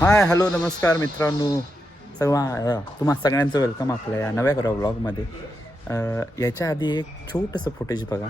Hi hello नमस्कार मित्रांनो, तुम्हा सगळ्यांचं वेलकम आपल्या या नव्या व्लॉगमध्ये. याच्या आधी एक छोटंसं फुटेज बघा,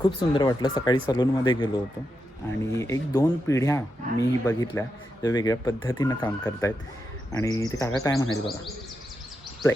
खूप सुंदर वाटलं. सकाळी सलूनमध्ये गेलो होतो आणि 1-2 पिढ्या मी बघितल्या जे वेगळ्या पद्धतीनं काम करत आहेत. आणि ते काका काय म्हणाले बघा, प्ले.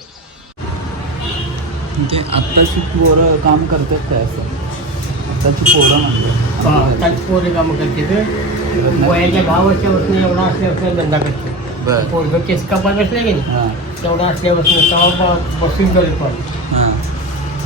ते आत्ताची पोरं काम करतात काय असं? आत्ताची पोरं म्हणतात आत्ताची पोरं कामं करते वयाच्या 10 वर्षापासून एवढा असल्यापासून धंदा करते. पोरगं केस कापायला असले की नाही तेवढा असल्यापासून तेव्हा बसून करेल. पण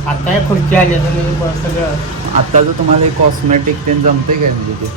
आता या खुर्ची आल्या तर सगळं आत्ताचं तुम्हाला कॉस्मेटिक ते जमते काय? म्हणजे ते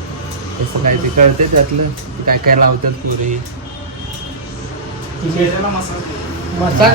असं काय ते कळते त्यातलं काय काय लावतात पुरे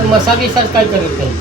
मसाज काय करत नाही.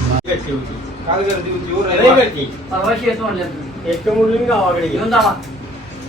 एक मुली गावाकडे घेऊन जावा,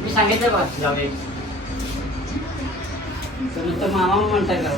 मी सांगितलं बा जावे तर मामा म्हणताय का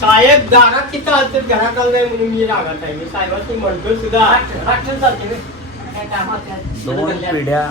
साहेब दारात तिथं आलत घरात आलं नाही म्हणून मी रागात आहे. मी साहेबांनी म्हणतो सुद्धा राष्ट्र चालते काय कामात 2 पिढ्या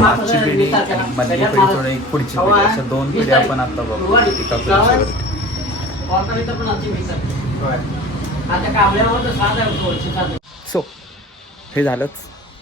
मागची पिढी मधली पिढी थोडी एक पुढची पिढी अशा 2 पिढ्या आपण आता बघू. सो हे झालंच.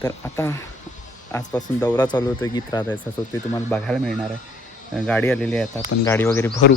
तर आता आजपासून दौरा चालू होतो गीत राधायचा, सो ते तुम्हाला बघायला मिळणार आहे. गाडी आलेली आहे, आता आपण गाडी वगैरे भरू,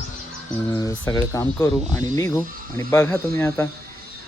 सगळं काम करू आणि निघू. आणि बघा तुम्ही आता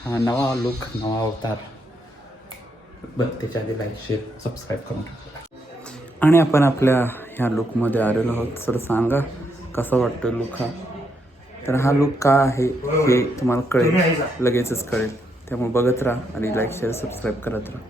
हा नवा लुक, नवा अवतार. बघ त्याच्या आधी लाईक शेअर सबस्क्राईब करून टाका. आणि आपण आपल्या ह्या लुकमध्ये आलेलो आहोत. सर सांगा कसा वाटतो लुक हा? तर हा लुक का आहे हे तुम्हाला कळेल, लगेचच कळेल. त्यामुळे बघत राहा आणि लाईक शेअर सबस्क्राईब करत राहा.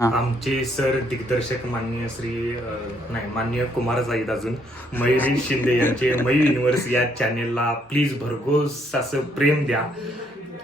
आमचे सर दिग्दर्शक माननीय कुमार जाईद अजून मयुरी शिंदे यांचे मयू युनिव्हर्स या चॅनेलला प्लीज भरघोस असं प्रेम द्या.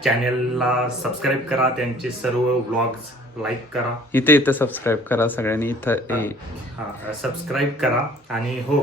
चॅनेलला सबस्क्राईब करा, त्यांचे सर्व व्लॉग्स लाईक करा. इथे सबस्क्राईब करा सगळ्यांनी. इथं सबस्क्राईब करा आणि हो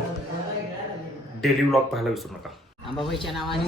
डेली व्लॉग पाहायला विसरू नका. अंबाबाईच्या नावाने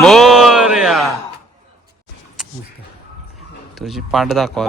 मोरया. तुझी पाठ दाखवा.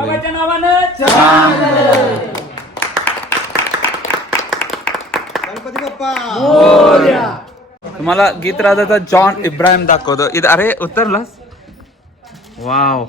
तुम्हाला गीत राधाचा जॉन इब्राहिम दाखवतो. अरे उतरलास? वाव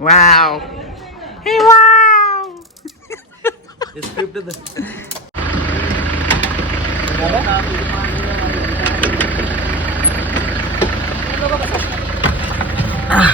वाव हे वाव.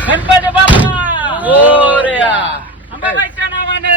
गणपती बाप्पा मोरया. अंबाबाईच्या नावाने.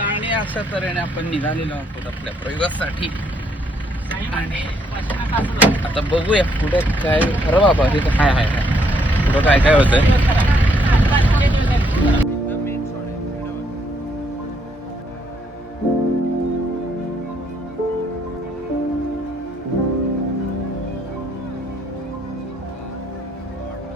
आणि अशा तऱ्हेने आपण निघालेलो आहोत आपल्या प्रयोगासाठी. आणि आता बघूया पुढे काय. खरं बाबा हे हाय हाय हाय पुढं काय काय होतंय.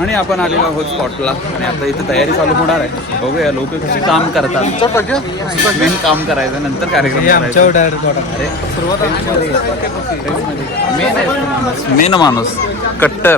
आणि आपण आलेलो आहोत स्पॉटला. आणि आता इथे तयारी चालू होणार आहे. बघूया लोक कशी काम करतात. मेन काम करायचं, नंतर कार्यक्रम. मेन माणूस कट्टर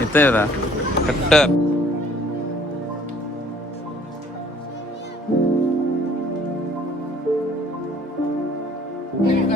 इथे कट्टर.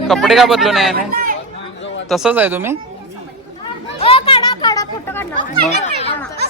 कपडे का बदलू नये? तसंच आहे तुम्ही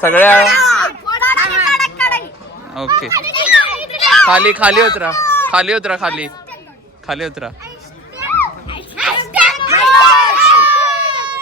सगळ्या. ओके खाली खाली उतरा, खाली उतरा, खाली खाली उतरा.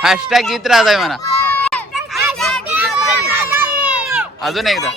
हॅशटॅग गीत राहत आहे म्हणा. अजून एकदा.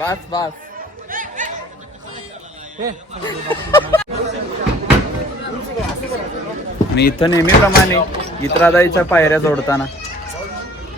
बस बस. आणि इथं नेहमीप्रमाणे गीतराधाईच्या पायऱ्या जोडताना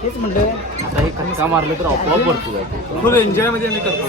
तेच म्हणलं आता हे खटका मारलं तर आपोआप भरतो. फुल एन्जॉय मध्ये आम्ही करतो.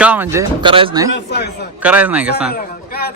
का म्हणजे करायचं नाही का सांग.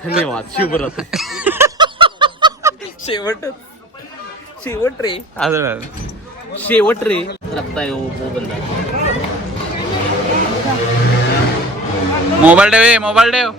धन्यवाद शिवरात. शेवट रे आजळ शेवट रे रत्ता येऊ बंदा. मोबाईल ठेव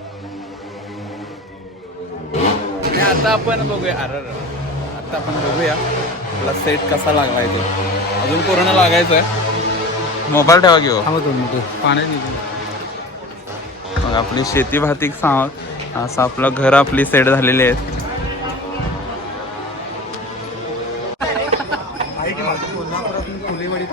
आणि आता आपण बघूया. आता आपण बघूया आपला सेट कसा लागलाय ते. अजून पूर्ण लागायचं आहे. मोबाईल ठेवा घेऊ पाण्यात निघून. मग आपली शेती भातिक असं आपलं घर आपली सेट झालेली आहेत.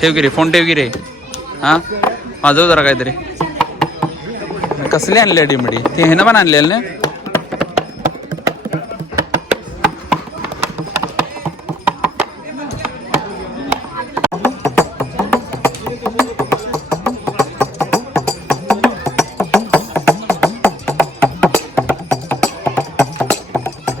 ठेव की रे फोन ठेव की रे. हा वाजव जरा काहीतरी. कसली आणली डिमडी ते हे ना पण आणलेलं ना.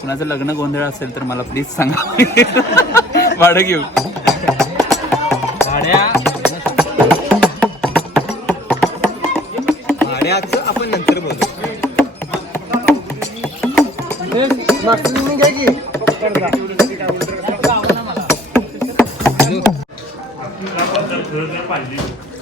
कुणाचं लग्न गोंधळ असेल तर मला प्लीज सांगा. भाडं घेऊ. भाड्याचं आपण नंतर बोलू.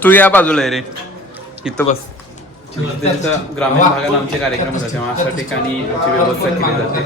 तू या बाजूला आहे रे. इथं बस. तिथं ग्रामीण भागात आमचे कार्यक्रम होतात तेव्हा अशा ठिकाणी याची व्यवस्था केली जाते.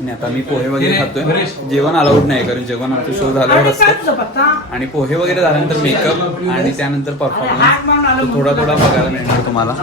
आणि आता मी पोहे वगैरे खातोय. जेवण अलाउड नाही कारण जेवण आमचं शो झाल्यावर असतं. आणि पोहे वगैरे झाल्यानंतर मेकअप आणि त्यानंतर परफॉर्मन्स थोडा बघायला मिळणार तुम्हाला.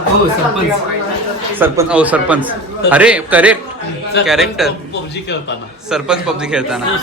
सरपंच अरे करेक्ट कॅरेक्टर पबजी खेळताना. सरपंच पबजी खेळताना.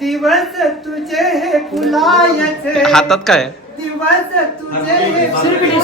दिवस तुझे हे फुलायचे. हातात काय दिवस तुझे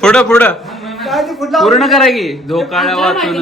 पुढं पूर्ण करा की. झोकाळ्या वाचून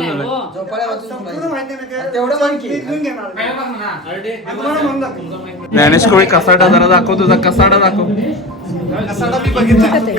ज्ञानेश कोळी कसाडा जरा दाखव. तुझा कसाडा दाखव.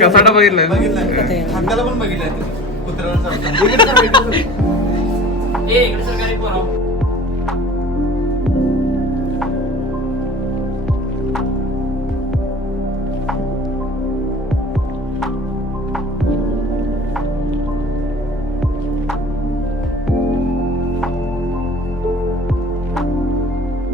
कसाडा बघितलाय.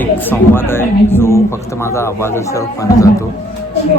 एक संवाद आहे जो फक्त माझा आवाजाच्या रूपाने जातो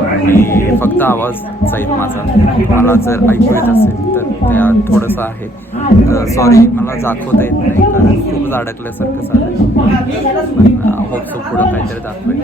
आणि फक्त आवाज जाईल माझा. मला जर ऐकू येत असेल तर त्यात थोडंसं आहे. सॉरी मला दाखवता येत नाही कारण खूप अडकल्यासारखं झालं. पण होप सो पुढं काहीतरी दाखवेल.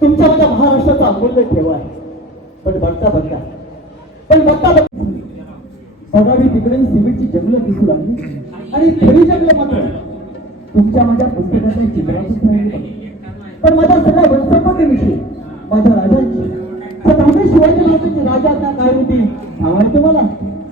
तुमच्यामध्ये महाराष्ट्राचा अमूल्य ठेवा आहे. पण बघता बघावी तिकडे सिमेंटची जंगलं दिसू लागली आणि खरी जंगलं मात्र तुमच्या माझ्या पुस्तकाच्या चित्रातच राहिली. पण माझ्या सगळ्या वंशपतीविषयी माझ्या राजांची छत्रपती शिवाजी महाराजांची राजा काय होती सांगाल तुम्हाला.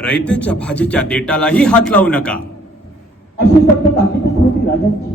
रयतेच्या भाजीच्या देटालाही हात लावू नका अशी फक्त ताकीदच होती राजांची.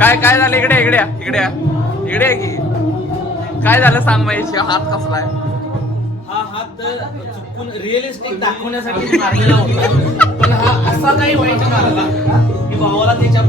काय झालं. इकडे की काय झालं सांग. माझ्या हात कसलाय. हा हात चुकून रिअलिस्टिक दाखवण्यासाठी मारलेला होता. पण हा असा काही व्हायचा मारला की भावाला त्याच्या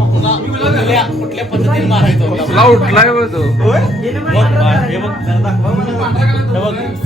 कुठल्या पद्धतीने मारायचा होता. उठलाय तो.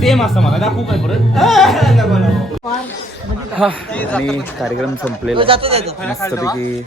सेम असं मला दाखवू काय परत. आणि कार्यक्रम संपलेला मस्तपैकी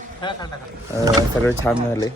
सगळं छान झाले.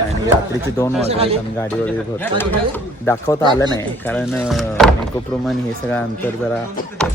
आणि रात्रीचे 2 वाजले. आम्ही गाडी वगैरे भरतो. दाखवता आलं नाही कारण मेकअप रूम आणि हे सगळं अंतर जरा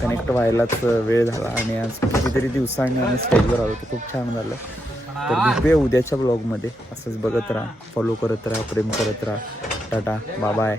कनेक्ट व्हायलाच वेळ झाला. आणि आज कितीतरी दिवसांनी आम्ही स्टेजवर आलो. खूप छान झालं. तर भेटूया उद्याच्या ब्लॉगमध्ये. असंच बघत राहा, फॉलो करत राहा, प्रेम करत राहा. Tata bye.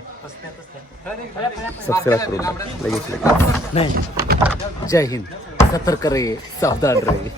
सबस्क्राईब करून लगेच. जय हिंद. सतर्क रे, सावधान रे.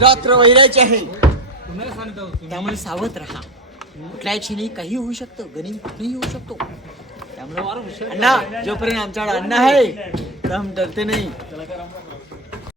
रात्र वैरायची आहे, त्यामुळे सावध राहा. कुठल्याही क्षणी काही होऊ शकतं, गणित कुठेही होऊ शकतो. त्यामुळे अण्णा, जोपर्यंत आमच्याकडे अन्न आहे तर आम्ही डरते नाही.